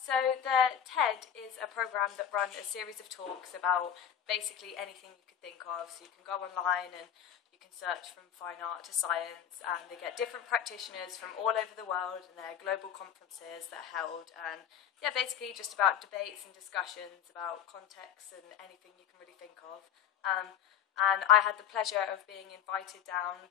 So the TED is a program that runs a series of talks about basically anything you could think of. So you can go online and you can search from fine art to science, and they get different practitioners from all over the world, and there are global conferences that are held, and yeah, basically just about debates and discussions about context and anything you can really think of. And I had the pleasure of being invited down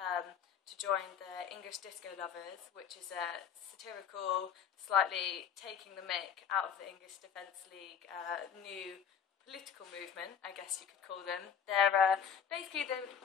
to join the English Disco Lovers, which is a satirical, slightly taking the mick out of the English Defence League new political movement, I guess you could call them. They're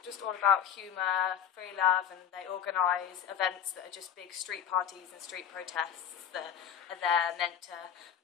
just all about humour, free love, and they organise events that are just big street parties and street protests that are there meant to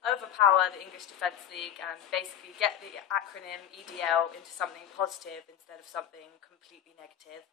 overpower the English Defence League and basically get the acronym EDL into something positive instead of something completely negative.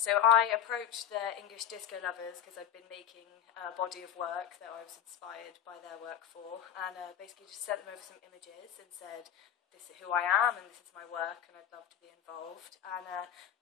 So I approached the English Disco Lovers because I'd been making a body of work that I was inspired by their work for, and basically just sent them over some images and said, this is who I am and this is my work and I'd love to be involved. And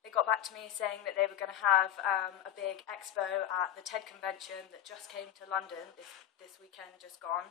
they got back to me saying that they were going to have a big expo at the TED convention that just came to London this weekend just gone.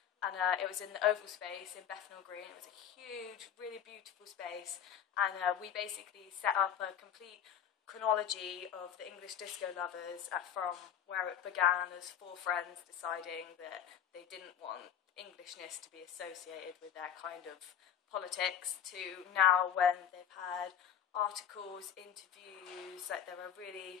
And it was in the Oval Space in Bethnal Green. It was a huge, really beautiful space, and we basically set up a complete chronology of the English Disco Lovers from where it began as four friends deciding that they didn't want Englishness to be associated with their kind of politics, to now when they've had articles, interviews, like they're a really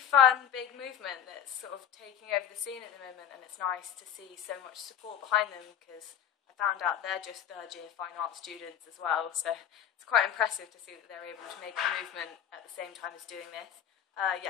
fun big movement that's sort of taking over the scene at the moment, and it's nice to see so much support behind them because I found out they're just third year fine art students as well, so it's quite impressive to see that they're able to make a movement at the same time as doing this.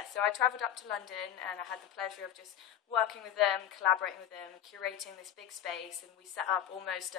So I travelled up to London and I had the pleasure of just working with them, collaborating with them, curating this big space, and we set up almost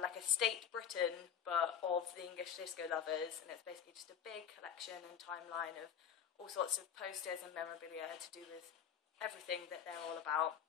like a state Britain but of the English Disco Lovers, and it's basically just a big collection and timeline of all sorts of posters and memorabilia to do with everything that they're all about.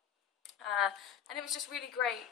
And it was just really great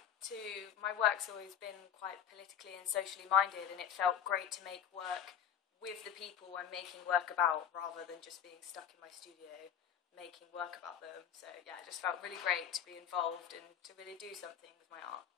my work's always been quite politically and socially minded, and it felt great to make work with the people I'm making work about rather than just being stuck in my studio making work about them. So yeah, it just felt really great to be involved and to really do something with my art.